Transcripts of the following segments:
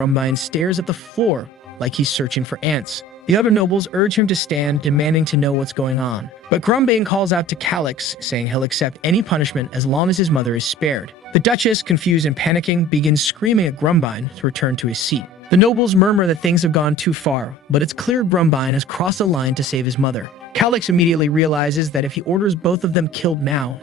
Grumbine stares at the floor like he's searching for ants. The other nobles urge him to stand, demanding to know what's going on. But Grumbine calls out to Calyx, saying he'll accept any punishment as long as his mother is spared. The Duchess, confused and panicking, begins screaming at Grumbine to return to his seat. The nobles murmur that things have gone too far, but it's clear Grumbine has crossed a line to save his mother. Calyx immediately realizes that if he orders both of them killed now,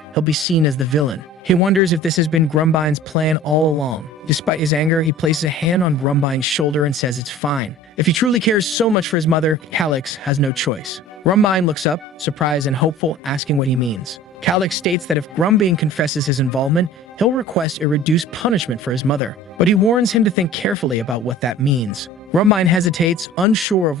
he'll be seen as the villain. He wonders if this has been Grumbine's plan all along. Despite his anger, he places a hand on Grumbine's shoulder and says it's fine. If he truly cares so much for his mother, Calyx has no choice. Grumbine looks up, surprised and hopeful, asking what he means. Calyx states that if Grumbine confesses his involvement, he'll request a reduced punishment for his mother, but he warns him to think carefully about what that means. Grumbine hesitates, unsure of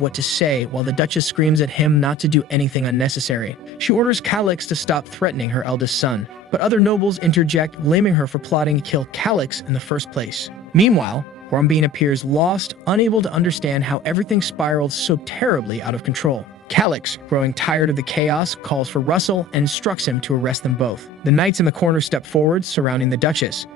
what to say, while the Duchess screams at him not to do anything unnecessary. She orders Calyx to stop threatening her eldest son, but other nobles interject, blaming her for plotting to kill Calyx in the first place. Meanwhile, Grumbine appears lost, unable to understand how everything spiraled so terribly out of control. Calyx, growing tired of the chaos, calls for Russell and instructs him to arrest them both. The knights in the corner step forward, surrounding the Duchess.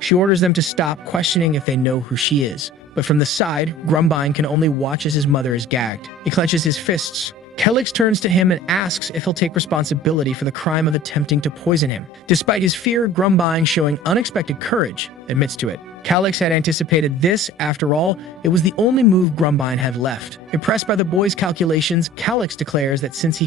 She orders them to stop, questioning if they know who she is. But from the side, Grumbine can only watch as his mother is gagged. He clenches his fists. Calyx turns to him and asks if he'll take responsibility for the crime of attempting to poison him. Despite his fear, Grumbine, showing unexpected courage, admits to it. Calyx had anticipated this. After all, it was the only move Grumbine had left. Impressed by the boy's calculations, Calyx declares that since he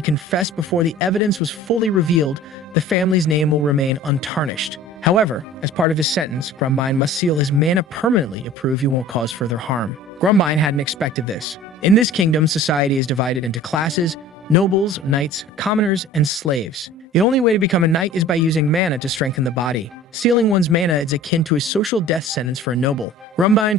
confessed before the evidence was fully revealed, the family's name will remain untarnished. However, as part of his sentence, Grumbine must seal his mana permanently to prove he won't cause further harm. Grumbine hadn't expected this. In this kingdom, society is divided into classes: nobles, knights, commoners, and slaves. The only way to become a knight is by using mana to strengthen the body. Sealing one's mana is akin to a social death sentence for a noble. Grumbine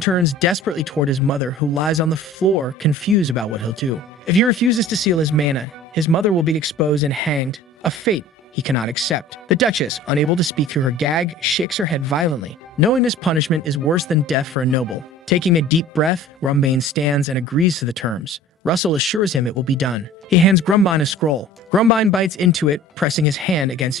turns desperately toward his mother, who lies on the floor, confused about what he'll do. If he refuses to seal his mana, his mother will be exposed and hanged, a fate he cannot accept. The Duchess, unable to speak through her gag, shakes her head violently, knowing this punishment is worse than death for a noble. Taking a deep breath, Grumbine stands and agrees to the terms. Russell assures him it will be done. He hands Grumbine a scroll. Grumbine bites into it, pressing his hand against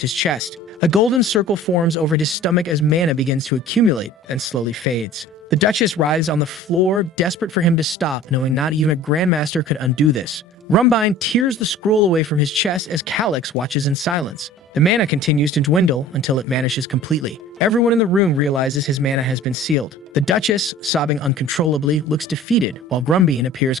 his chest. A golden circle forms over his stomach as mana begins to accumulate and slowly fades. The Duchess writhes on the floor, desperate for him to stop, knowing not even a Grandmaster could undo this. Grumbine tears the scroll away from his chest as Calyx watches in silence. The mana continues to dwindle until it vanishes completely. Everyone in the room realizes his mana has been sealed. The Duchess, sobbing uncontrollably, looks defeated, while Grumbine appears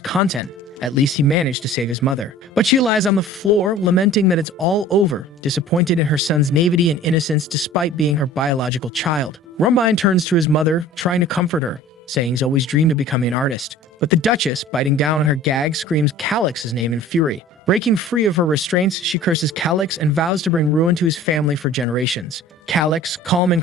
content. At least he managed to save his mother. But she lies on the floor, lamenting that it's all over, disappointed in her son's naivety and innocence despite being her biological child. Grumbine turns to his mother, trying to comfort her, saying he's always dreamed of becoming an artist. But the Duchess, biting down on her gag, screams Calyx's name in fury. Breaking free of her restraints, she curses Calyx and vows to bring ruin to his family for generations. Calyx, calm and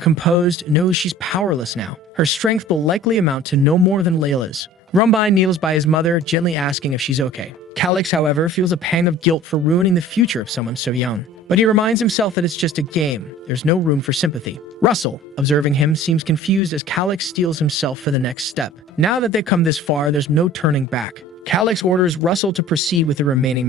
composed, knows she's powerless now. Her strength will likely amount to no more than Layla's. Grumbine kneels by his mother, gently asking if she's okay. Calyx, however, feels a pang of guilt for ruining the future of someone so young. But he reminds himself that it's just a game. There's no room for sympathy. Russell, observing him, seems confused as Calyx steels himself for the next step. Now that they've come this far, there's no turning back. Calyx orders Russell to proceed with the remaining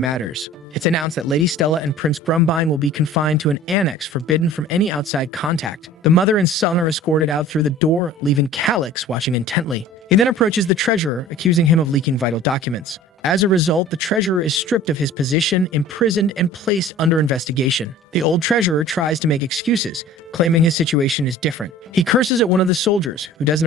matters. It's announced that Lady Stella and Prince Grumbine will be confined to an annex, forbidden from any outside contact. The mother and son are escorted out through the door, leaving Calyx watching intently. He then approaches the treasurer, accusing him of leaking vital documents. As a result, the treasurer is stripped of his position, imprisoned, and placed under investigation. The old treasurer tries to make excuses, claiming his situation is different. He curses at one of the soldiers, who doesn't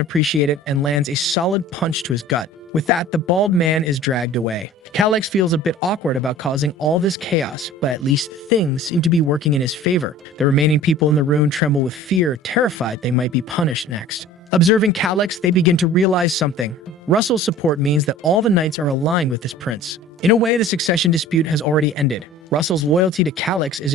appreciate it, and lands a solid punch to his gut. With that, the bald man is dragged away. Calyx feels a bit awkward about causing all this chaos, but at least things seem to be working in his favor. The remaining people in the room tremble with fear, terrified they might be punished next. Observing Calyx, they begin to realize something. Russell's support means that all the knights are aligned with this prince. In a way, the succession dispute has already ended. Russell's loyalty to Calyx is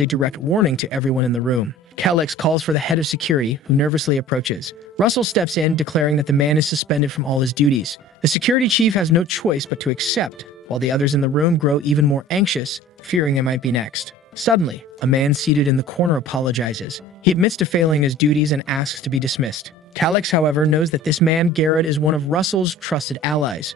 a direct warning to everyone in the room. Calyx calls for the head of security, who nervously approaches. Russell steps in, declaring that the man is suspended from all his duties. The security chief has no choice but to accept, while the others in the room grow even more anxious, fearing they might be next. Suddenly, a man seated in the corner apologizes. He admits to failing his duties and asks to be dismissed. Calyx, however, knows that this man, Garrett, is one of Russell's trusted allies.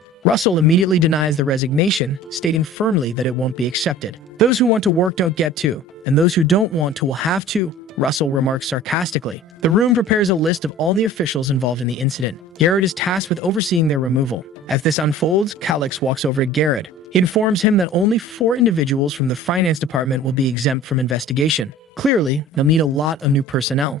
Russell immediately denies the resignation, stating firmly that it won't be accepted. Those who want to work don't get to, and those who don't want to will have to. Russell remarks sarcastically. The room prepares a list of all the officials involved in the incident. Garrett is tasked with overseeing their removal. As this unfolds, Calix walks over to Garrett. He informs him that only 4 individuals from the finance department will be exempt from investigation. Clearly, they'll need a lot of new personnel.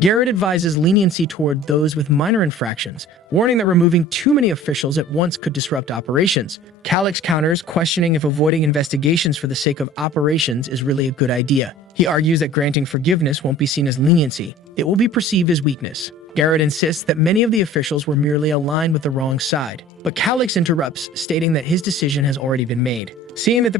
Garrett advises leniency toward those with minor infractions, warning that removing too many officials at once could disrupt operations. Calix counters, questioning if avoiding investigations for the sake of operations is really a good idea. He argues that granting forgiveness won't be seen as leniency. It will be perceived as weakness. Garrett insists that many of the officials were merely aligned with the wrong side. But Calix interrupts, stating that his decision has already been made. Seeing that the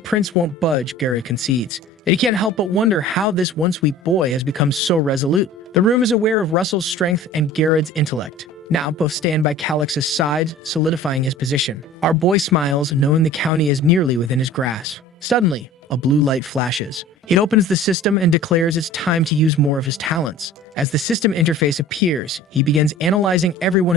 prince won't budge, Garrett concedes. And he can't help but wonder how this once weak boy has become so resolute. The room is aware of Russell's strength and Garrett's intellect. Now both stand by Calix's side, solidifying his position. Our boy smiles, knowing the county is nearly within his grasp. Suddenly, a blue light flashes. He opens the system and declares it's time to use more of his talents. As the system interface appears, he begins analyzing everyone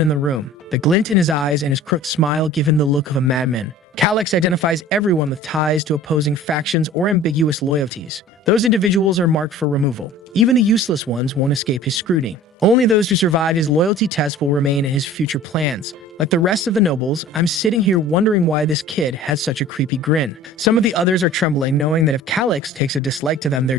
in the room. The glint in his eyes and his crooked smile give him the look of a madman. Calix identifies everyone with ties to opposing factions or ambiguous loyalties. Those individuals are marked for removal. Even the useless ones won't escape his scrutiny. Only those who survive his loyalty test will remain in his future plans. Like the rest of the nobles, I'm sitting here wondering why this kid has such a creepy grin. Some of the others are trembling, knowing that if Calix takes a dislike to them, they're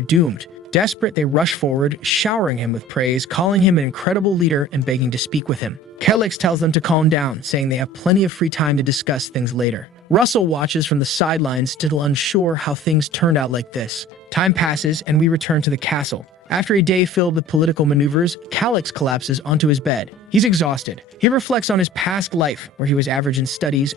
doomed. Desperate, they rush forward, showering him with praise, calling him an incredible leader and begging to speak with him. Calix tells them to calm down, saying they have plenty of free time to discuss things later. Russell watches from the sidelines, still unsure how things turned out like this. Time passes, and we return to the castle. After a day filled with political maneuvers, Calix collapses onto his bed. He's exhausted. He reflects on his past life, where he was average in studies,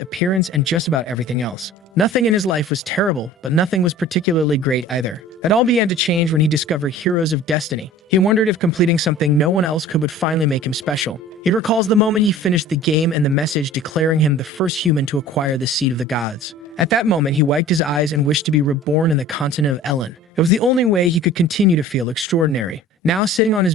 appearance, and just about everything else. Nothing in his life was terrible, but nothing was particularly great either. That all began to change when he discovered Heroes of Destiny. He wondered if completing something no one else could would finally make him special. He recalls the moment he finished the game and the message declaring him the first human to acquire the Seed of the Gods. At that moment, he wiped his eyes and wished to be reborn in the continent of Ellen. It was the only way he could continue to feel extraordinary. Now sitting on his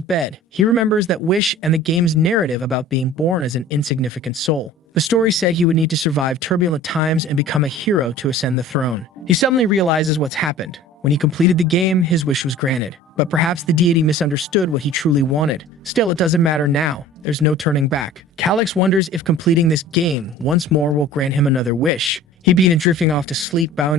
bed, he remembers that wish and the game's narrative about being born as an insignificant soul. The story said he would need to survive turbulent times and become a hero to ascend the throne. He suddenly realizes what's happened. When he completed the game, his wish was granted. But perhaps the deity misunderstood what he truly wanted. Still, it doesn't matter now. There's no turning back. Calix wonders if completing this game once more will grant him another wish. He began drifting off to sleep, vowing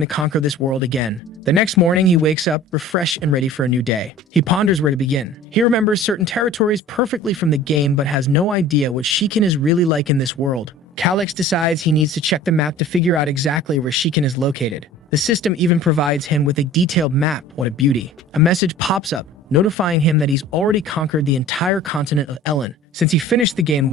to conquer this world again. The next morning, he wakes up, refreshed and ready for a new day. He ponders where to begin. He remembers certain territories perfectly from the game, but has no idea what Shiken is really like in this world. Calix decides he needs to check the map to figure out exactly where Shiken is located. The system even provides him with a detailed map. What a beauty. A message pops up, notifying him that he's already conquered the entire continent of Ellen. Since he finished the game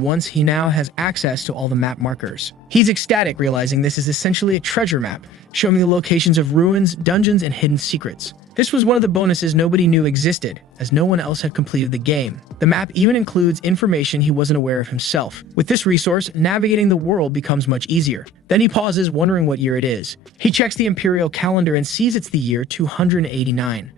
once, he now has access to all the map markers. He's ecstatic, realizing this is essentially a treasure map, showing the locations of ruins, dungeons, and hidden secrets. This was one of the bonuses nobody knew existed, as no one else had completed the game. The map even includes information he wasn't aware of himself. With this resource, navigating the world becomes much easier. Then he pauses, wondering what year it is. He checks the imperial calendar and sees it's the year 289.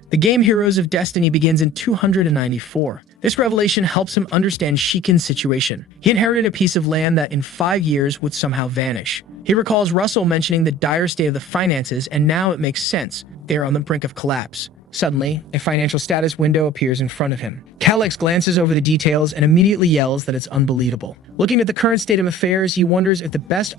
The game Heroes of Destiny begins in 294. This revelation helps him understand Shiken's situation. He inherited a piece of land that in 5 years would somehow vanish. He recalls Russell mentioning the dire state of the finances, and now it makes sense. They are on the brink of collapse. Suddenly, a financial status window appears in front of him. Calix glances over the details and immediately yells that it's unbelievable. Looking at the current state of affairs, he wonders if the best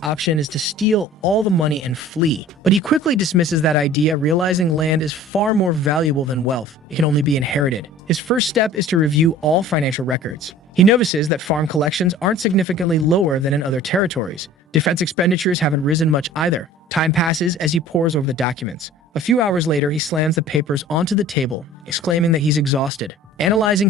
option is to steal all the money and flee. But he quickly dismisses that idea, realizing land is far more valuable than wealth. It can only be inherited. His first step is to review all financial records. He notices that farm collections aren't significantly lower than in other territories. Defense expenditures haven't risen much either. Time passes as he pores over the documents. A few hours later, he slams the papers onto the table, exclaiming that he's exhausted. Analyzing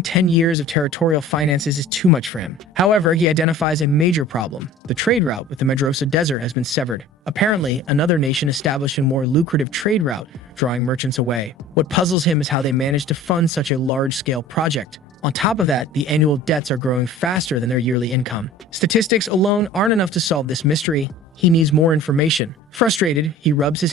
10 years of territorial finances is too much for him. However, he identifies a major problem. The trade route with the Medrosa Desert has been severed. Apparently, another nation established a more lucrative trade route, drawing merchants away. What puzzles him is how they managed to fund such a large-scale project. On top of that, the annual debts are growing faster than their yearly income. Statistics alone aren't enough to solve this mystery. He needs more information. Frustrated, he rubs his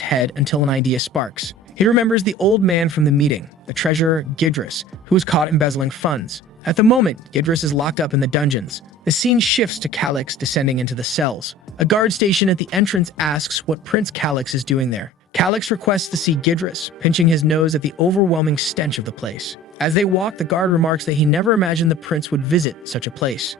head until an idea sparks. He remembers the old man from the meeting, the treasurer Gidris, who was caught embezzling funds. At the moment, Gidris is locked up in the dungeons. The scene shifts to Calix descending into the cells. A guard station at the entrance asks what Prince Calix is doing there. Calix requests to see Gidris, pinching his nose at the overwhelming stench of the place. As they walk, the guard remarks that he never imagined the prince would visit such a place.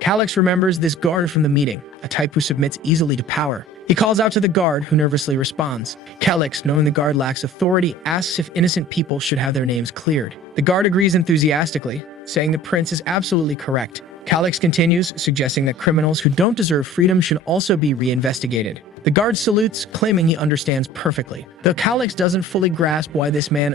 Calyx remembers this guard from the meeting, a type who submits easily to power. He calls out to the guard, who nervously responds. Calyx, knowing the guard lacks authority, asks if innocent people should have their names cleared. The guard agrees enthusiastically, saying the prince is absolutely correct. Calyx continues, suggesting that criminals who don't deserve freedom should also be reinvestigated. The guard salutes, claiming he understands perfectly. Though Calyx doesn't fully grasp why this man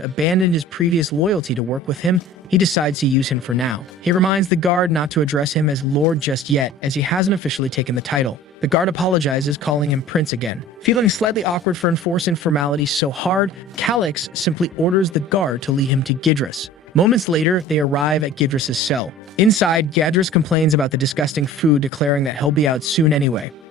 abandoned his previous loyalty to work with him, he decides to use him for now. He reminds the guard not to address him as Lord just yet, as he hasn't officially taken the title. The guard apologizes, calling him Prince again. Feeling slightly awkward for enforcing formalities so hard, Calyx simply orders the guard to lead him to Gidris. Moments later, they arrive at Gidris' cell. Inside, Gadris complains about the disgusting food, declaring that he'll be out soon anyway.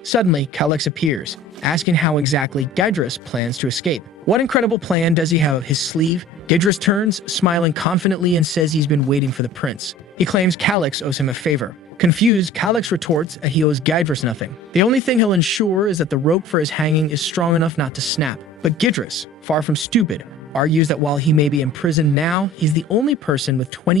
Suddenly, Calyx appears, asking how exactly Gidris plans to escape. What incredible plan does he have up his sleeve? Gidris turns, smiling confidently, and says he's been waiting for the prince. He claims Calyx owes him a favor. Confused, Calyx retorts that he owes Gidris nothing. The only thing he'll ensure is that the rope for his hanging is strong enough not to snap. But Gidris, far from stupid, argues that while he may be imprisoned now, he's the only person with 20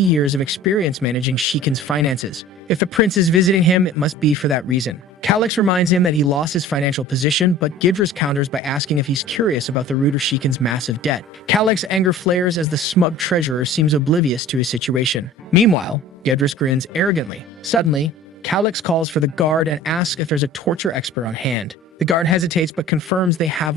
years of experience managing Shikin's finances. If the prince is visiting him, it must be for that reason. Calyx reminds him that he lost his financial position, but Gidris counters by asking if he's curious about the root of Shikin's massive debt. Calyx's anger flares as the smug treasurer seems oblivious to his situation. Meanwhile, Gidris grins arrogantly. Suddenly, Calyx calls for the guard and asks if there's a torture expert on hand. The guard hesitates but confirms they have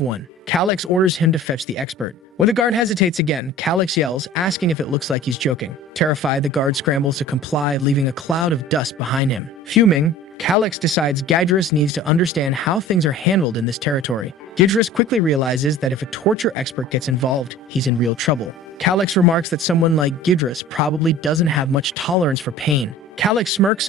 one. Calyx orders him to fetch the expert. When the guard hesitates again, Calyx yells, asking if it looks like he's joking. Terrified, the guard scrambles to comply, leaving a cloud of dust behind him. Fuming, Calyx decides Gidris needs to understand how things are handled in this territory. Gidris quickly realizes that if a torture expert gets involved, he's in real trouble. Calyx remarks that someone like Gidris probably doesn't have much tolerance for pain. Calyx smirks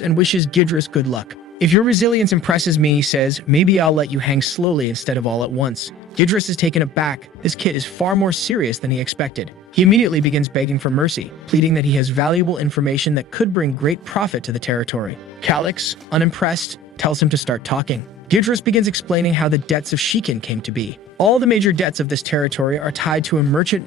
and wishes Gidris good luck. If your resilience impresses me, he says, maybe I'll let you hang slowly instead of all at once. Gidris is taken aback. This kid is far more serious than he expected. He immediately begins begging for mercy, pleading that he has valuable information that could bring great profit to the territory. Calyx, unimpressed, tells him to start talking. Gidris begins explaining how the debts of Shikin came to be. All the major debts of this territory are tied to a merchant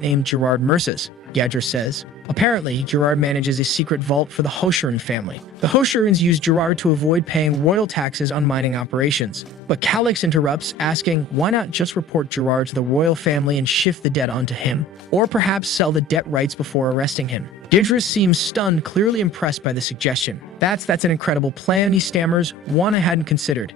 named Gerard Merces, Gidris says. Apparently, Gerard manages a secret vault for the Hoshurin family. The Hoshurins use Gerard to avoid paying royal taxes on mining operations. But Calyx interrupts, asking why not just report Gerard to the royal family and shift the debt onto him, or perhaps sell the debt rights before arresting him. Gidris seems stunned, clearly impressed by the suggestion. That's an incredible plan, he stammers, one I hadn't considered.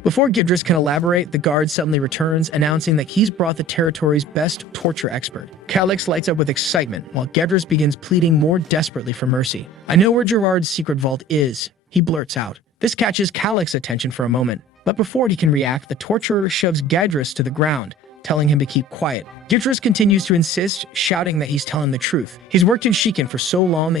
Before Gidris can elaborate, the guard suddenly returns, announcing that he's brought the territory's best torture expert. Calyx lights up with excitement, while Gidris begins pleading more desperately for mercy. I know where Gerard's secret vault is, he blurts out. This catches Calyx's attention for a moment, but before he can react, the torturer shoves Gidris to the ground, telling him to keep quiet. Gidris continues to insist, shouting that he's telling the truth. He's worked in Shikin for so long that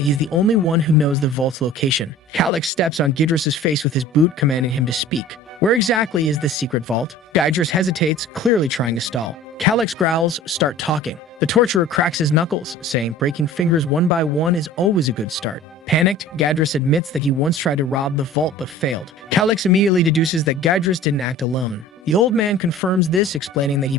he's the only one who knows the vault's location. Calyx steps on Gidris' face with his boot, commanding him to speak. Where exactly is this secret vault? Gidris hesitates, clearly trying to stall. Calyx growls, start talking. The torturer cracks his knuckles, saying breaking fingers one by one is always a good start. Panicked, Gidris admits that he once tried to rob the vault but failed. Calyx immediately deduces that Gidris didn't act alone. The old man confirms this, explaining that he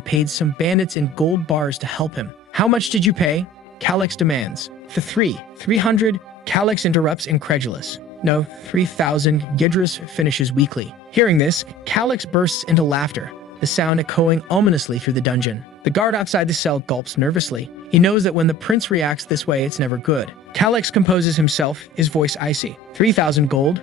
paid some bandits in gold bars to help him. How much did you pay? Calyx demands. For 300. Calyx interrupts, incredulous. No, 3,000, Gidris finishes weakly. Hearing this, Calyx bursts into laughter, the sound echoing ominously through the dungeon. The guard outside the cell gulps nervously. He knows that when the prince reacts this way, it's never good. Calyx composes himself, his voice icy. 3,000 gold?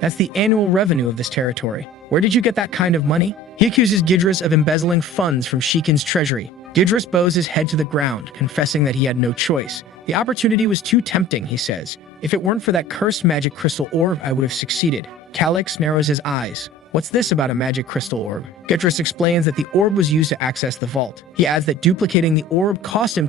That's the annual revenue of this territory. Where did you get that kind of money? He accuses Gidris of embezzling funds from Shikin's treasury. Gidris bows his head to the ground, confessing that he had no choice. The opportunity was too tempting, he says. If it weren't for that cursed magic crystal orb, I would have succeeded. Calyx narrows his eyes. What's this about a magic crystal orb? Gidris explains that the orb was used to access the vault. He adds that duplicating the orb cost him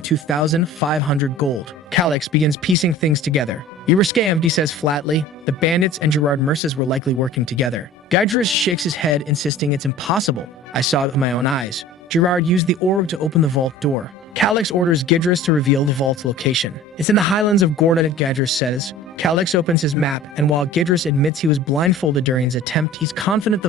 2,500 gold. Calyx begins piecing things together. You were scammed, he says flatly. The bandits and Gerard Merces were likely working together. Gidris shakes his head, insisting it's impossible. I saw it with my own eyes. Gerard used the orb to open the vault door. Calyx orders Gidris to reveal the vault's location. It's in the highlands of Gorda, Gidris says. Calyx opens his map, and while Gidris admits he was blindfolded during his attempt, he's confident the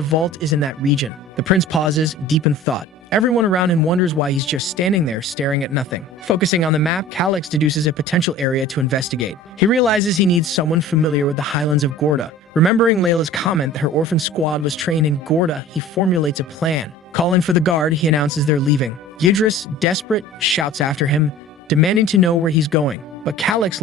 vault is in that region. The prince pauses, deep in thought. Everyone around him wonders why he's just standing there staring at nothing. Focusing on the map, Calyx deduces a potential area to investigate. He realizes he needs someone familiar with the highlands of Gorda. Remembering Layla's comment that her orphan squad was trained in Gorda, he formulates a plan. Calling for the guard, he announces they're leaving. Yidris, desperate, shouts after him, demanding to know where he's going. But Calyx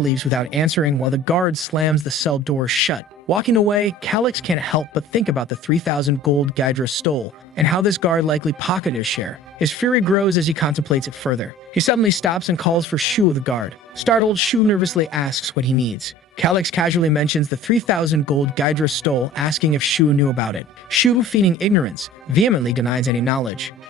leaves without answering while the guard slams the cell door shut. Walking away, Calyx can't help but think about the 3,000 gold Gydra stole, and how this guard likely pocketed his share. His fury grows as he contemplates it further. He suddenly stops and calls for Shu, the guard. Startled, Shu nervously asks what he needs. Calyx casually mentions the 3,000 gold Gydra stole, asking if Shu knew about it. Shu, feigning ignorance, vehemently denies any knowledge.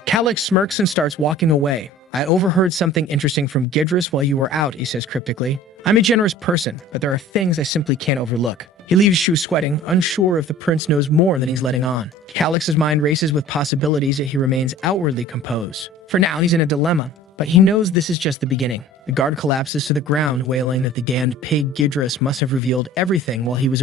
Calyx smirks and starts walking away. I overheard something interesting from Gydris while you were out, he says cryptically. I'm a generous person, but there are things I simply can't overlook. He leaves Shu sweating, unsure if the prince knows more than he's letting on. Calyx's mind races with possibilities, yet he remains outwardly composed. For now, he's in a dilemma, but he knows this is just the beginning. The guard collapses to the ground, wailing that the damned pig Gydris must have revealed everything while he was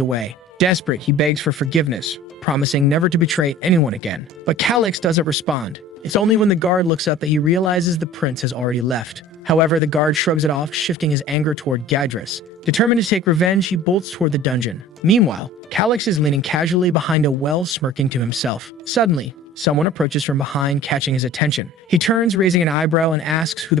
away. Desperate, he begs for forgiveness, promising never to betray anyone again. But Calyx doesn't respond. It's only when the guard looks up that he realizes the prince has already left. However, the guard shrugs it off, shifting his anger toward Gydris. Determined to take revenge, he bolts toward the dungeon. Meanwhile, Calyx is leaning casually behind a well, smirking to himself. Suddenly, someone approaches from behind, catching his attention. He turns, raising an eyebrow, and asks who the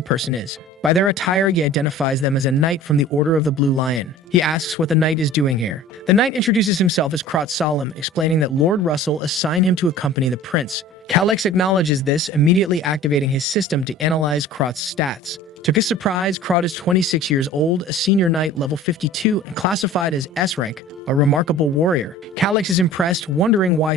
person is. By their attire, he identifies them as a knight from the Order of the Blue Lion. He asks what the knight is doing here. The knight introduces himself as Krot Solemn, explaining that Lord Russell assigned him to accompany the prince. Calyx acknowledges this, immediately activating his system to analyze Krot's stats. To his surprise, Krot is 26 years old, a senior knight level 52, and classified as S rank, a remarkable warrior. Calyx is impressed, wondering why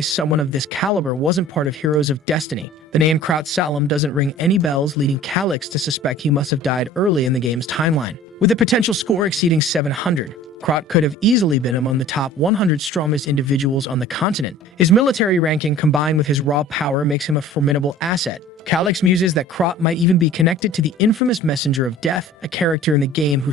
someone of this caliber wasn't part of Heroes of Destiny. The name Krot Solemn doesn't ring any bells, leading Calyx to suspect he must have died early in the game's timeline. With a potential score exceeding 700, Krot could have easily been among the top 100 strongest individuals on the continent. His military ranking combined with his raw power makes him a formidable asset. Calyx muses that Krot might even be connected to the infamous Messenger of Death, a character in the game who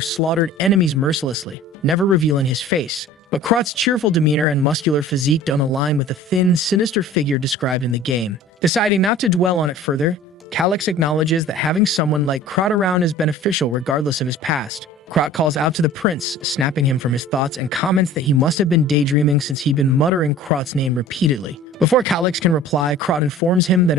slaughtered enemies mercilessly, never revealing his face. But Krot's cheerful demeanor and muscular physique don't align with the thin, sinister figure described in the game. Deciding not to dwell on it further, Calyx acknowledges that having someone like Krot around is beneficial regardless of his past. Krot calls out to the prince, snapping him from his thoughts, and comments that he must have been daydreaming since he'd been muttering Krot's name repeatedly. Before Calyx can reply, Krot informs him that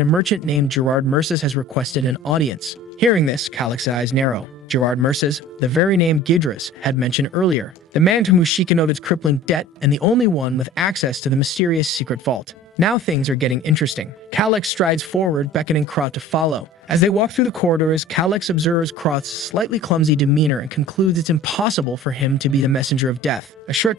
a merchant named Gerard Merces has requested an audience. Hearing this, Calyx's eyes narrow. Gerard Merces, the very name Gydris had mentioned earlier, the man to whom Sheikah owed its crippling debt and the only one with access to the mysterious secret vault. Now things are getting interesting. Calyx strides forward, beckoning Krot to follow. As they walk through the corridors, Calyx observes Krot's slightly clumsy demeanor and concludes it's impossible for him to be the messenger of death. A short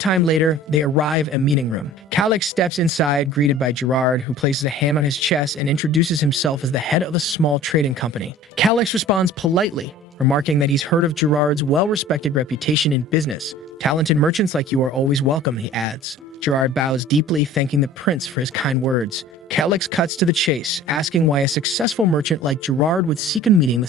time later, they arrive at a meeting room. Calyx steps inside, greeted by Gerard, who places a hand on his chest and introduces himself as the head of a small trading company. Calyx responds politely, remarking that he's heard of Gerard's well-respected reputation in business. Talented merchants like you are always welcome, he adds. Gerard bows deeply, thanking the prince for his kind words. Calyx cuts to the chase, asking why a successful merchant like Gerard would seek a meeting with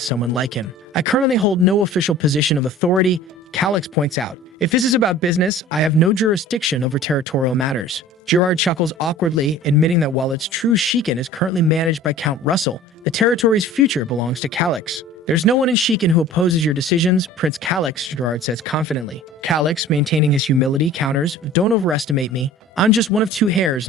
someone like him. I currently hold no official position of authority, Calyx points out. If this is about business, I have no jurisdiction over territorial matters. Gerard chuckles awkwardly, admitting that while it's true Sheikah is currently managed by Count Russell, the territory's future belongs to Calyx. There's no one in Sheikah who opposes your decisions, Prince Calyx, Gerard says confidently. Calyx, maintaining his humility, counters, don't overestimate me. I'm just one of two heirs,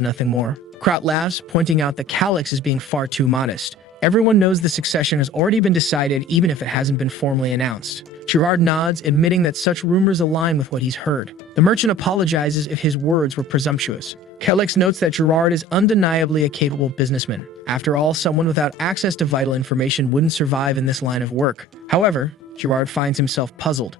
nothing more. Krot laughs, pointing out that Calyx is being far too modest. Everyone knows the succession has already been decided, even if it hasn't been formally announced. Gerard nods, admitting that such rumors align with what he's heard. The merchant apologizes if his words were presumptuous. Calyx notes that Gerard is undeniably a capable businessman. After all, someone without access to vital information wouldn't survive in this line of work. However, Gerard finds himself puzzled.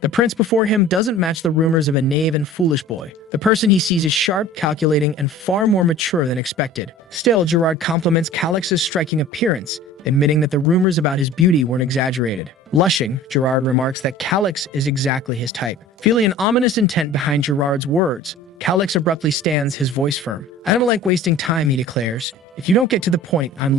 The prince before him doesn't match the rumors of a knave and foolish boy. The person he sees is sharp, calculating, and far more mature than expected. Still, Gerard compliments Calyx's striking appearance, admitting that the rumors about his beauty weren't exaggerated. Blushing, Gerard remarks that Calyx is exactly his type. Feeling an ominous intent behind Gerard's words, Calyx abruptly stands, his voice firm. I don't like wasting time, he declares. If you don't get to the point, I'm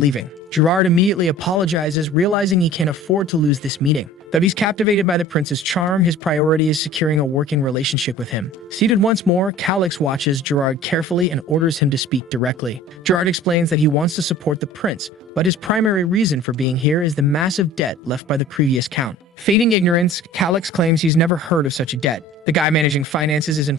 leaving. Gerard immediately apologizes, realizing he can't afford to lose this meeting. Though he's captivated by the prince's charm, his priority is securing a working relationship with him. Seated once more, Calix watches Gerard carefully and orders him to speak directly. Gerard explains that he wants to support the prince, but his primary reason for being here is the massive debt left by the previous count. Feigning ignorance, Calix claims he's never heard of such a debt. The guy managing finances is in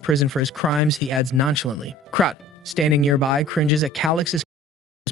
prison for his crimes, he adds nonchalantly. Krot, standing nearby, cringes at Calix's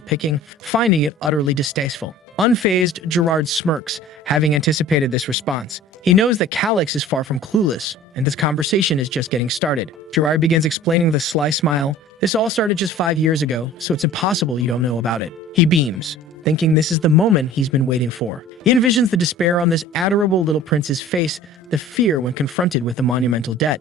picking, finding it utterly distasteful. Unfazed, Gerard smirks, having anticipated this response. He knows that Calix is far from clueless, and this conversation is just getting started. Gerard begins explaining with a sly smile. This all started just 5 years ago, so it's impossible you don't know about it. He beams, thinking this is the moment he's been waiting for. He envisions the despair on this adorable little prince's face, the fear when confronted with the monumental debt.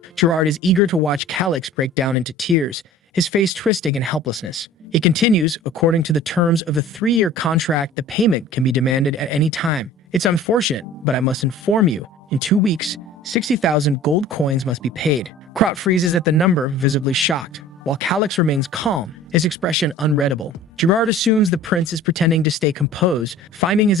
Gerard is eager to watch Calix break down into tears, his face twisting in helplessness. It continues, according to the terms of the 3-year contract, the payment can be demanded at any time. It's unfortunate, but I must inform you, in 2 weeks, 60,000 gold coins must be paid. Krot freezes at the number, visibly shocked, while Calix remains calm, his expression unreadable. Gerard assumes the prince is pretending to stay composed, finding his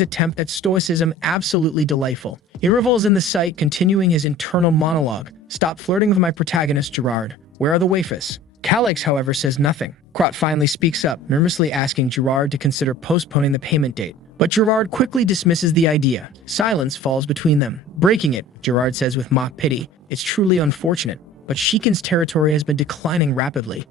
attempt at stoicism absolutely delightful. He revels in the sight, continuing his internal monologue. Stop flirting with my protagonist, Gerard. Where are the waifus? Calix, however, says nothing. Krot finally speaks up, nervously asking Gerard to consider postponing the payment date. But Gerard quickly dismisses the idea. Silence falls between them. Breaking it, Gerard says with mock pity, it's truly unfortunate, but Shikin's territory has been declining rapidly.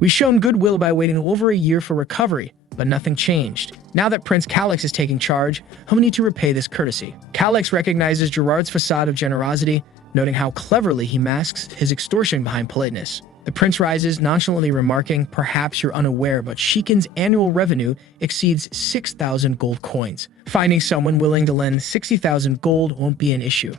We've shown goodwill by waiting over a year for recovery, but nothing changed. Now that Prince Calix is taking charge, he'll need to repay this courtesy. Calix recognizes Gerard's facade of generosity, noting how cleverly he masks his extortion behind politeness. The prince rises, nonchalantly remarking, perhaps you're unaware, but Shikin's annual revenue exceeds 6,000 gold coins. Finding someone willing to lend 60,000 gold won't be an issue.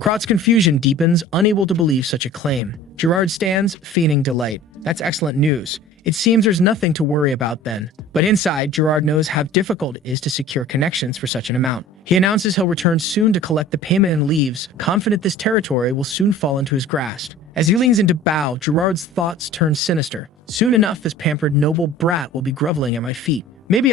Krot's confusion deepens, unable to believe such a claim. Gerard stands, feigning delight. That's excellent news. It seems there's nothing to worry about then. But inside, Gerard knows how difficult it is to secure connections for such an amount. He announces he'll return soon to collect the payment and leaves, confident this territory will soon fall into his grasp. As he leans into bow, Gerard's thoughts turn sinister. Soon enough, this pampered noble brat will be groveling at my feet. Maybe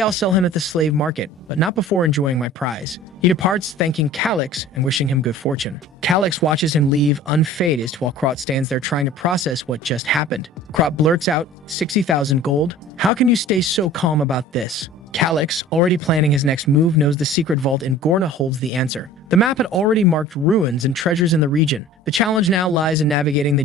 I'll sell him at the slave market, but not before enjoying my prize. He departs, thanking Calix and wishing him good fortune. Calix watches him leave, unfazed, while Krot stands there trying to process what just happened. Krot blurts out, 60,000 gold? How can you stay so calm about this? Calix, already planning his next move, knows the secret vault in Gorna holds the answer. The map had already marked ruins and treasures in the region. The challenge now lies in navigating the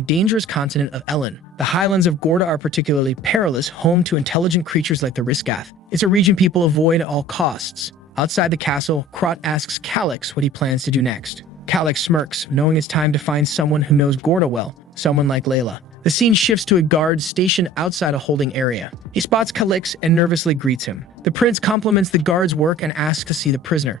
dangerous continent of Ellen. The highlands of Gorda are particularly perilous, home to intelligent creatures like the Riskath. It's a region people avoid at all costs. Outside the castle, Krot asks Calix what he plans to do next. Calix smirks, knowing it's time to find someone who knows Gorda well, someone like Layla. The scene shifts to a guard stationed outside a holding area. He spots Calix and nervously greets him. The prince compliments the guard's work and asks to see the prisoner.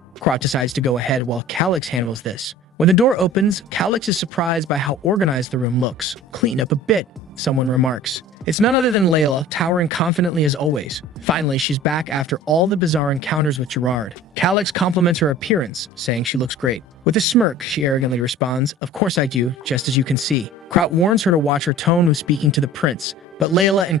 Krot decides to go ahead while Calix handles this. When the door opens, Calix is surprised by how organized the room looks. Clean up a bit, someone remarks. It's none other than Layla, towering confidently as always. Finally, she's back after all the bizarre encounters with Gerard. Calix compliments her appearance, saying she looks great. With a smirk, she arrogantly responds, of course I do, just as you can see. Krot warns her to watch her tone when speaking to the prince, but Layla and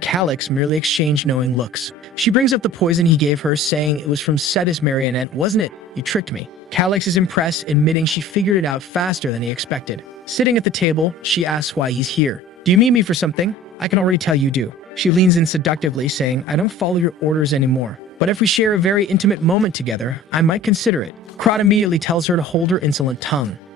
Calix merely exchange knowing looks. She brings up the poison he gave her, saying it was from Cetus Marionette, wasn't it? You tricked me. Calix is impressed, admitting she figured it out faster than he expected. Sitting at the table, she asks why he's here. Do you meet me for something? I can already tell you do. She leans in seductively, saying, I don't follow your orders anymore. But if we share a very intimate moment together, I might consider it. Krot immediately tells her to hold her insolent tongue.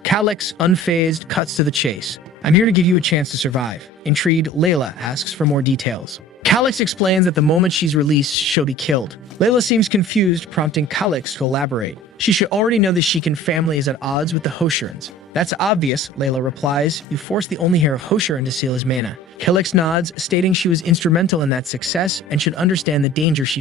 Calix, unfazed, cuts to the chase. I'm here to give you a chance to survive. Intrigued, Layla asks for more details. Calix explains that the moment she's released, she'll be killed. Layla seems confused, prompting Calix to elaborate. She should already know the Shikin family is at odds with the Hoshirans. That's obvious, Layla replies. You forced the only heir of Hoshiran to seal his mana. Calix nods, stating she was instrumental in that success and should understand the danger she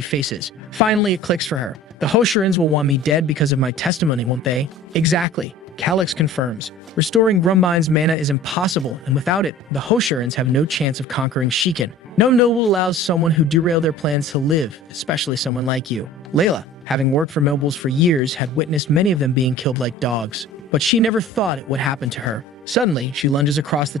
faces. Finally, it clicks for her. The Hoshirans will want me dead because of my testimony, won't they? Exactly. Calix confirms. Restoring Grumbine's mana is impossible, and without it, the Hoshirans have no chance of conquering Shikin. No noble allows someone who derailed their plans to live, especially someone like you. Layla, having worked for nobles for years, had witnessed many of them being killed like dogs, but she never thought it would happen to her. Suddenly, she lunges across the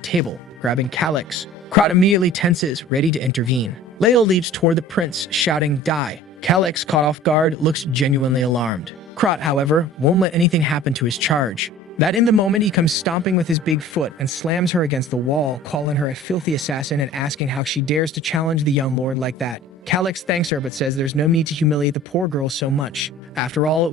table, grabbing Calix. Krot immediately tenses, ready to intervene. Layla leaps toward the prince, shouting, Die! Calix, caught off guard, looks genuinely alarmed. Krot, however, won't let anything happen to his charge. That in the moment he comes stomping with his big foot and slams her against the wall, calling her a filthy assassin and asking how she dares to challenge the young lord like that. Calix thanks her but says there's no need to humiliate the poor girl so much. After all, it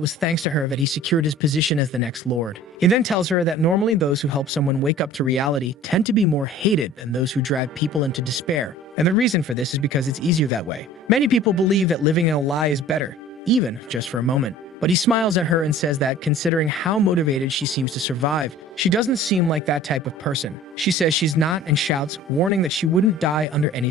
was thanks to her that he secured his position as the next lord. He then tells her that normally those who help someone wake up to reality tend to be more hated than those who drive people into despair. And the reason for this is because it's easier that way. Many people believe that living in a lie is better, even just for a moment. But he smiles at her and says that considering how motivated she seems to survive, she doesn't seem like that type of person. She says she's not and shouts, warning that she wouldn't die under any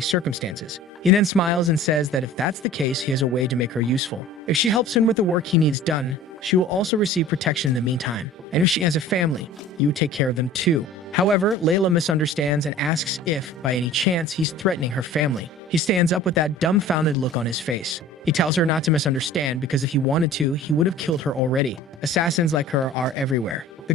circumstances. He then smiles and says that if that's the case, he has a way to make her useful. If she helps him with the work he needs done, she will also receive protection in the meantime. And if she has a family, you would take care of them too. However, Layla misunderstands and asks if, by any chance, he's threatening her family. He stands up with that dumbfounded look on his face. He tells her not to misunderstand because if he wanted to, he would have killed her already. Assassins like her are everywhere. The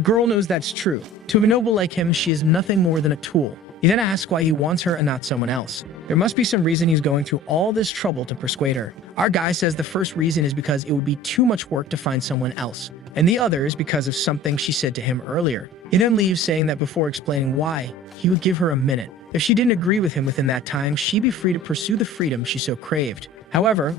girl knows that's true. To a noble like him, she is nothing more than a tool. He then asks why he wants her and not someone else. There must be some reason he's going through all this trouble to persuade her. Our guy says the first reason is because it would be too much work to find someone else, and the other is because of something she said to him earlier. He then leaves saying that before explaining why, he would give her a minute. If she didn't agree with him within that time, she'd be free to pursue the freedom she so craved. However,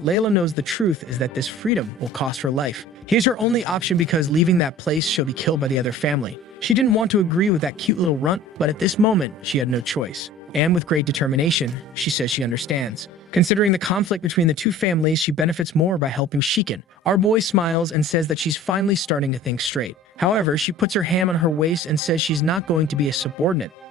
Layla knows the truth is that this freedom will cost her life. Here's her only option because leaving that place, she'll be killed by the other family. She didn't want to agree with that cute little runt, but at this moment, she had no choice. And with great determination, she says she understands. Considering the conflict between the two families, she benefits more by helping Shiken. Our boy smiles and says that she's finally starting to think straight. However, she puts her hand on her waist and says she's not going to be a subordinate.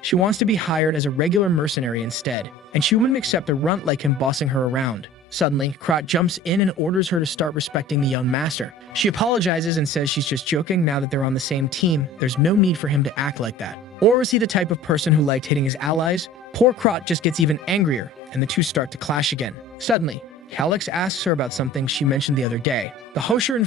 She wants to be hired as a regular mercenary instead, and she wouldn't accept a runt like him bossing her around. Suddenly, Krot jumps in and orders her to start respecting the young master. She apologizes and says she's just joking now that they're on the same team. There's no need for him to act like that. Or is he the type of person who liked hitting his allies? Poor Krot just gets even angrier, and the two start to clash again. Suddenly, Calix asks her about something she mentioned the other day, the Hoshiran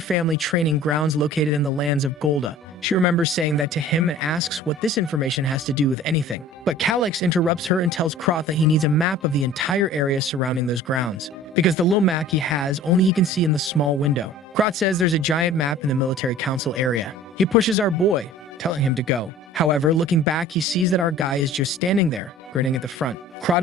family training grounds located in the lands of Golda. She remembers saying that to him and asks what this information has to do with anything. But Calix interrupts her and tells Krot that he needs a map of the entire area surrounding those grounds, because the little map he has only he can see in the small window. Krot says there's a giant map in the military council area. He pushes our boy, telling him to go. However, looking back, he sees that our guy is just standing there, grinning at the front. Krot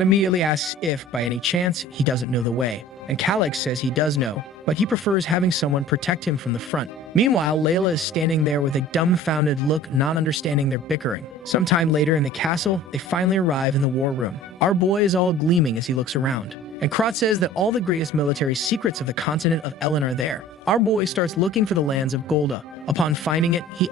immediately asks if, by any chance, he doesn't know the way. And Calix says he does know, but he prefers having someone protect him from the front. Meanwhile, Layla is standing there with a dumbfounded look, not understanding their bickering. Sometime later in the castle, they finally arrive in the war room. Our boy is all gleaming as he looks around. And Krot says that all the greatest military secrets of the continent of Ellen are there. Our boy starts looking for the lands of Golda. Upon finding it, he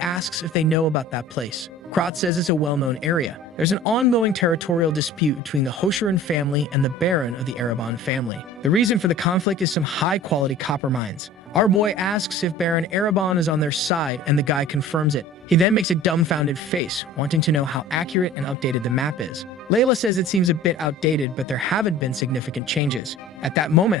asks if they know about that place. Krot says it's a well-known area. There's an ongoing territorial dispute between the Hoshiran family and the Baron of the Erebon family. The reason for the conflict is some high-quality copper mines. Our boy asks if Baron Erebon is on their side, and the guy confirms it. He then makes a dumbfounded face, wanting to know how accurate and updated the map is. Layla says it seems a bit outdated, but there haven't been significant changes. At that moment,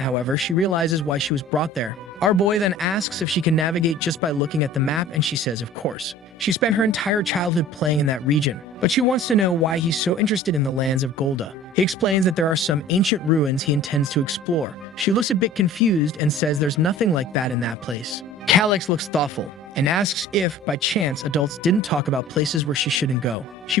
however, she realizes why she was brought there. Our boy then asks if she can navigate just by looking at the map, and she says of course. She spent her entire childhood playing in that region, but she wants to know why he's so interested in the lands of Golda. He explains that there are some ancient ruins he intends to explore. She looks a bit confused and says there's nothing like that in that place. Calix looks thoughtful and asks if, by chance, adults didn't talk about places where she shouldn't go. She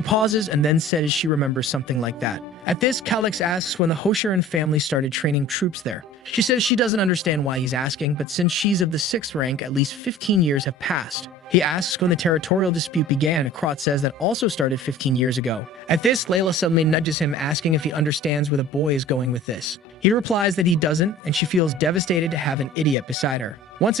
pauses and then says she remembers something like that. At this, Calix asks when the Hoshiran family started training troops there. She says she doesn't understand why he's asking, but since she's of the 6th rank, at least 15 years have passed. He asks when the territorial dispute began. Krot says that also started 15 years ago. At this, Layla suddenly nudges him, asking if he understands where the boy is going with this. He replies that he doesn't, and she feels devastated to have an idiot beside her. Once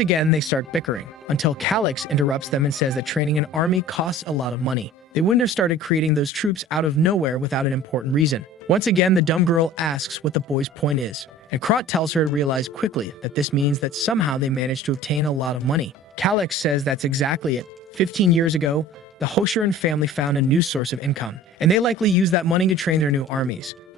again, they start bickering, until Calix interrupts them and says that training an army costs a lot of money. They wouldn't have started creating those troops out of nowhere without an important reason. Once again, the dumb girl asks what the boy's point is, and Krot tells her to realize quickly that this means that somehow they managed to obtain a lot of money. Calix says that's exactly it. 15 years ago, the Hoshiran family found a new source of income, and they likely used that money to train their new armies.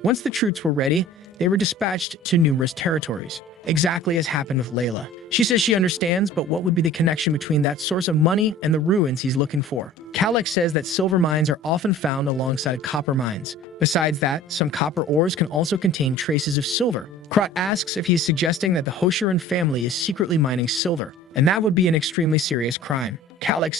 Once the troops were ready, they were dispatched to numerous territories, exactly as happened with Layla. She says she understands, but what would be the connection between that source of money and the ruins he's looking for? Calix says that silver mines are often found alongside copper mines. Besides that, some copper ores can also contain traces of silver. Krot asks if he's suggesting that the Hoshiran family is secretly mining silver, and that would be an extremely serious crime. Calyx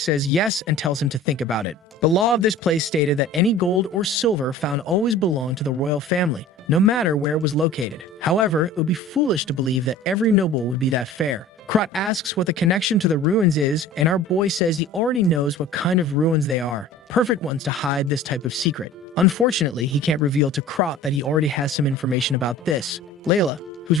says yes and tells him to think about it. The law of this place stated that any gold or silver found always belonged to the royal family, no matter where it was located. However, it would be foolish to believe that every noble would be that fair. Krot asks what the connection to the ruins is, and our boy says he already knows what kind of ruins they are. Perfect ones to hide this type of secret. Unfortunately, he can't reveal to Krot that he already has some information about this. Layla, who's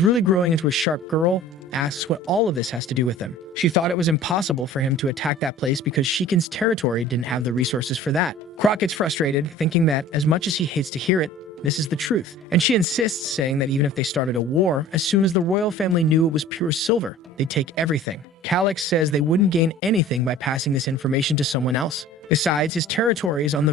really growing into a sharp girl, asks what all of this has to do with them. She thought it was impossible for him to attack that place because Shikin's territory didn't have the resources for that. Krot gets frustrated, thinking that, as much as he hates to hear it, this is the truth. And she insists, saying that even if they started a war, as soon as the royal family knew it was pure silver, they'd take everything. Calyx says they wouldn't gain anything by passing this information to someone else. Besides, his territory is on the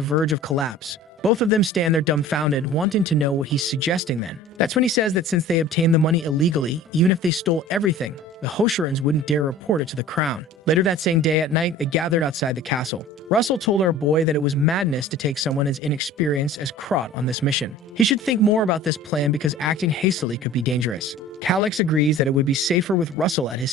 verge of collapse. Both of them stand there dumbfounded, wanting to know what he's suggesting then. That's when he says that since they obtained the money illegally, even if they stole everything, the Hoshirans wouldn't dare report it to the crown. Later that same day at night, they gathered outside the castle. Russell told our boy that it was madness to take someone as inexperienced as Krot on this mission. He should think more about this plan because acting hastily could be dangerous. Calyx agrees that it would be safer with Russell at his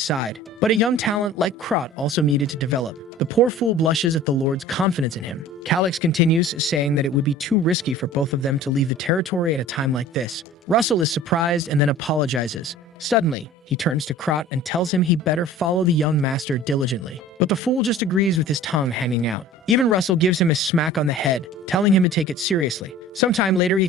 side, but a young talent like Krot also needed to develop. The poor fool blushes at the Lord's confidence in him. Calyx continues, saying that it would be too risky for both of them to leave the territory at a time like this. Russell is surprised and then apologizes. Suddenly, he turns to Krot and tells him he better follow the young master diligently. But the fool just agrees with his tongue hanging out. Even Russell gives him a smack on the head, telling him to take it seriously. Sometime later, he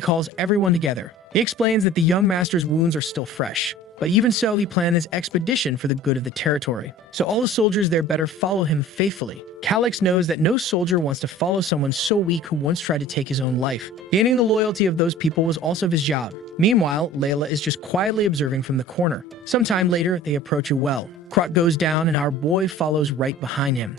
calls everyone together. He explains that the young master's wounds are still fresh. But even so, he planned this expedition for the good of the territory. So all the soldiers there better follow him faithfully. Calyx knows that no soldier wants to follow someone so weak who once tried to take his own life. Gaining the loyalty of those people was also his job. Meanwhile, Layla is just quietly observing from the corner. Sometime later, they approach a well. Krot goes down and our boy follows right behind him.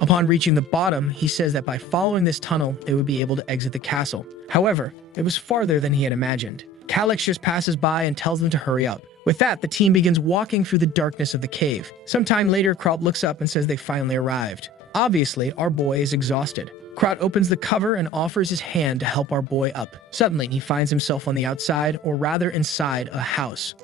Upon reaching the bottom, he says that by following this tunnel, they would be able to exit the castle. However, it was farther than he had imagined. Calyx just passes by and tells them to hurry up. With that, the team begins walking through the darkness of the cave. Sometime later, Krot looks up and says they finally arrived. Obviously, our boy is exhausted. Krot opens the cover and offers his hand to help our boy up. Suddenly, he finds himself on the outside, or rather inside, a house.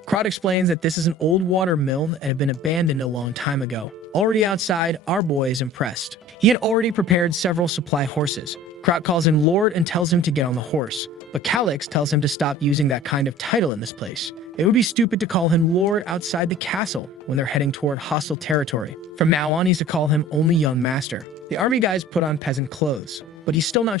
Krot explains that this is an old water mill that had been abandoned a long time ago. Already outside, our boy is impressed. He had already prepared several supply horses. Krot calls him Lord and tells him to get on the horse. But Calyx tells him to stop using that kind of title in this place. It would be stupid to call him Lord outside the castle when they're heading toward hostile territory. From now on, he's to call him only Young Master. The army guys put on peasant clothes, but he's still not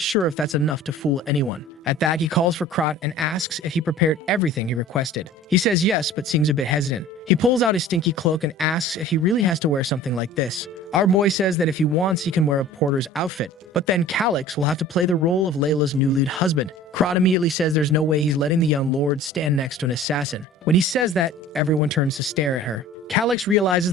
sure if that's enough to fool anyone. At that, he calls for Krot and asks if he prepared everything he requested. He says yes, but seems a bit hesitant. He pulls out his stinky cloak and asks if he really has to wear something like this. Our boy says that if he wants, he can wear a porter's outfit, but then Calyx will have to play the role of Layla's new lead husband. Krot immediately says there's no way he's letting the young lord stand next to an assassin. When he says that, everyone turns to stare at her. Calyx realizes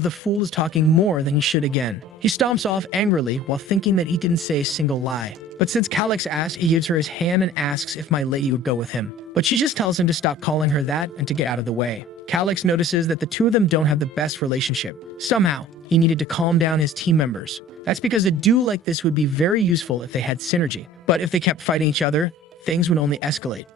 the fool is talking more than he should again. He stomps off angrily while thinking that he didn't say a single lie. But since Calyx asked, he gives her his hand and asks if my lady would go with him. But she just tells him to stop calling her that and to get out of the way. Calyx notices that the two of them don't have the best relationship. Somehow, he needed to calm down his team members. That's because a duo like this would be very useful if they had synergy. But if they kept fighting each other, things would only escalate.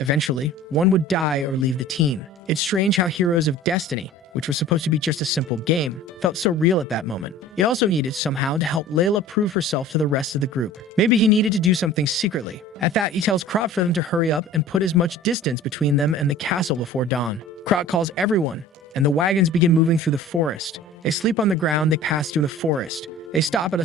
Eventually, one would die or leave the team. It's strange how Heroes of Destiny, which was supposed to be just a simple game, felt so real at that moment. He also needed somehow to help Layla prove herself to the rest of the group. Maybe he needed to do something secretly. At that, he tells Krot for them to hurry up and put as much distance between them and the castle before dawn. Krot calls everyone, and the wagons begin moving through the forest. They sleep on the ground, they pass through the forest. They stop at a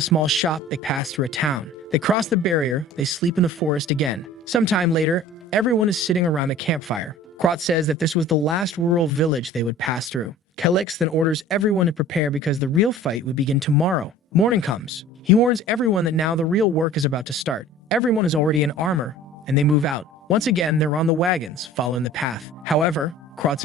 small shop, they pass through a town. They cross the barrier, they sleep in the forest again. Sometime later, everyone is sitting around a campfire. Krot says that this was the last rural village they would pass through. Calyx then orders everyone to prepare because the real fight would begin tomorrow. Morning comes. He warns everyone that now the real work is about to start. Everyone is already in armor, and they move out. Once again, they're on the wagons, following the path. However, Krot's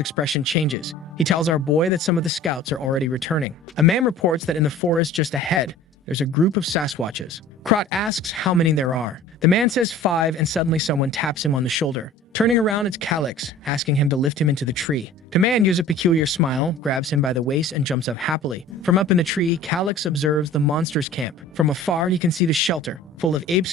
expression changes. He tells our boy that some of the scouts are already returning. A man reports that in the forest just ahead, there's a group of Sasquatches. Krot asks how many there are. The man says 5, and suddenly someone taps him on the shoulder. Turning around, it's Calyx, asking him to lift him into the tree. The man gives a peculiar smile, grabs him by the waist, and jumps up happily. From up in the tree, Calyx observes the monster's camp. From afar, he can see the shelter, full of apes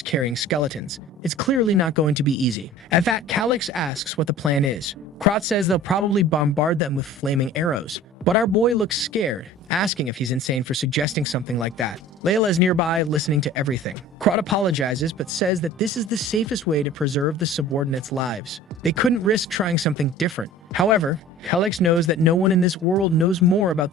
carrying skeletons. It's clearly not going to be easy. At that, Calyx asks what the plan is. Krot says they'll probably bombard them with flaming arrows. But our boy looks scared, asking if he's insane for suggesting something like that. Layla is nearby, listening to everything. Krot apologizes, but says that this is the safest way to preserve the subordinates' lives. They couldn't risk trying something different. However, Helix knows that no one in this world knows more about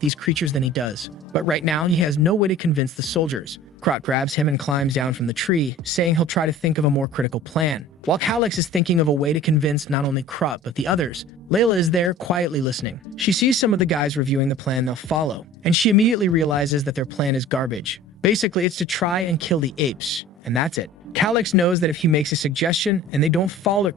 these creatures than he does. But right now, he has no way to convince the soldiers. Krot grabs him and climbs down from the tree, saying he'll try to think of a more critical plan. While Helix is thinking of a way to convince not only Krot, but the others, Layla is there quietly listening. She sees some of the guys reviewing the plan they'll follow, and she immediately realizes that their plan is garbage. Basically, it's to try and kill the apes, and that's it. Helix knows that if he makes a suggestion and they don't follow it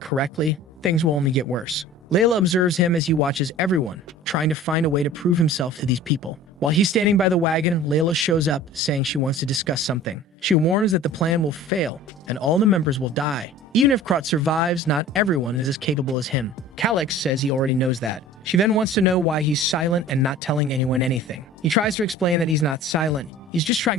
correctly, things will only get worse. Layla observes him as he watches everyone, trying to find a way to prove himself to these people. While he's standing by the wagon, Layla shows up, saying she wants to discuss something. She warns that the plan will fail, and all the members will die. Even if Krot survives, not everyone is as capable as him. Helix says he already knows that. She then wants to know why he's silent and not telling anyone anything. He tries to explain that he's not silent. He's just trying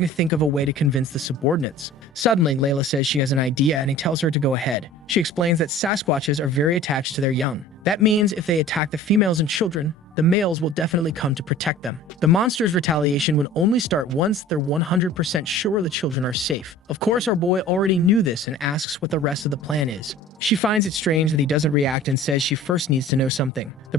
to think of a way to convince the subordinates. Suddenly, Layla says she has an idea and he tells her to go ahead. She explains that Sasquatches are very attached to their young. That means if they attack the females and children, the males will definitely come to protect them. The monster's retaliation would only start once they're 100% sure the children are safe. Of course, our boy already knew this and asks what the rest of the plan is. She finds it strange that he doesn't react and says she first needs to know something. The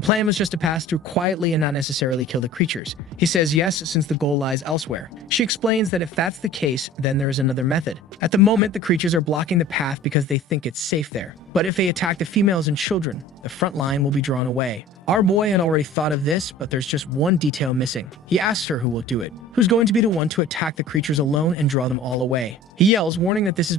plan was just to pass through quietly and not necessarily kill the creatures. He says yes, since the goal lies elsewhere. She explains that if that's the case, then there is another method. At the moment, the creatures are blocking the path because they think it's safe there. But if they attack the females and children, the front line will be drawn away. Our boy had already thought of this, but there's just one detail missing. He asks her who will do it. Who's going to be the one to attack the creatures alone and draw them all away? He yells, warning that this is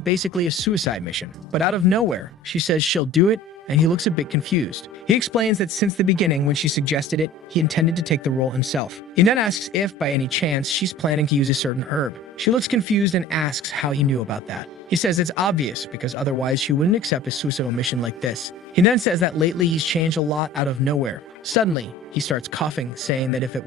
basically a suicide mission. But out of nowhere, she says she'll do it, and he looks a bit confused. He explains that since the beginning, when she suggested it, he intended to take the role himself. He then asks if, by any chance, she's planning to use a certain herb. She looks confused and asks how he knew about that. He says it's obvious, because otherwise she wouldn't accept a suicidal mission like this. He then says that lately he's changed a lot out of nowhere. Suddenly, he starts coughing, saying that if it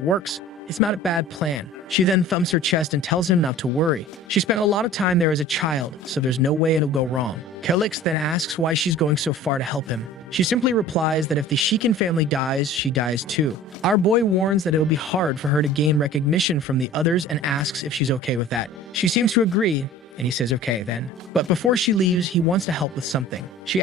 works, it's not a bad plan. She then thumps her chest and tells him not to worry. She spent a lot of time there as a child, so there's no way it'll go wrong. Helix then asks why she's going so far to help him. She simply replies that if the Shikin family dies, she dies too. Our boy warns that it'll be hard for her to gain recognition from the others and asks if she's okay with that. She seems to agree, and he says okay then. But before she leaves, he wants to help with something. She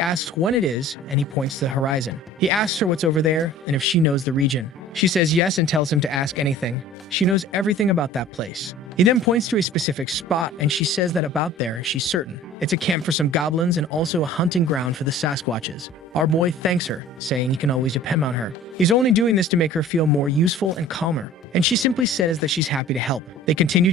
asks when it is, and he points to the horizon. He asks her what's over there and if she knows the region. She says yes and tells him to ask anything. She knows everything about that place. He then points to a specific spot, and she says that about there, she's certain. It's a camp for some goblins and also a hunting ground for the Sasquatches. Our boy thanks her, saying he can always depend on her. He's only doing this to make her feel more useful and calmer, and she simply says that she's happy to help. They continue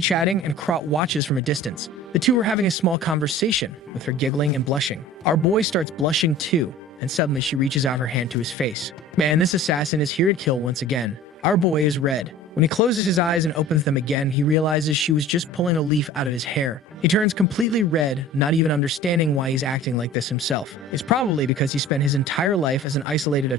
chatting, and Krot watches from a distance. The two are having a small conversation, with her giggling and blushing. Our boy starts blushing too, and suddenly she reaches out her hand to his face. Man, this assassin is here to kill once again. Our boy is red. When he closes his eyes and opens them again, he realizes she was just pulling a leaf out of his hair. He turns completely red, not even understanding why he's acting like this himself. It's probably because he spent his entire life as an isolated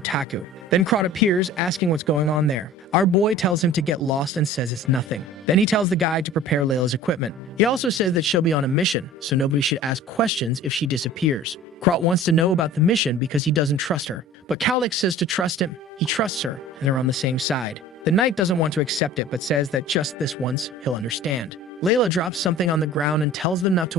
otaku. Then Krot appears, asking what's going on there. Our boy tells him to get lost and says it's nothing. Then he tells the guy to prepare Layla's equipment. He also says that she'll be on a mission, so nobody should ask questions if she disappears. Krot wants to know about the mission because he doesn't trust her. But Kalix says to trust him. He trusts her, and they're on the same side. The knight doesn't want to accept it, but says that just this once, he'll understand. Layla drops something on the ground and tells them not to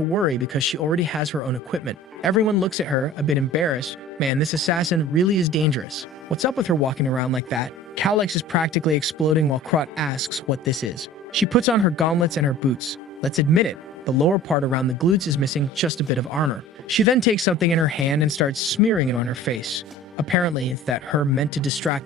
worry because she already has her own equipment. Everyone looks at her, a bit embarrassed. Man, this assassin really is dangerous. What's up with her walking around like that? Kalix is practically exploding while Krot asks what this is. She puts on her gauntlets and her boots. Let's admit it, the lower part around the glutes is missing just a bit of armor. She then takes something in her hand and starts smearing it on her face. Apparently, it's that herb meant to distract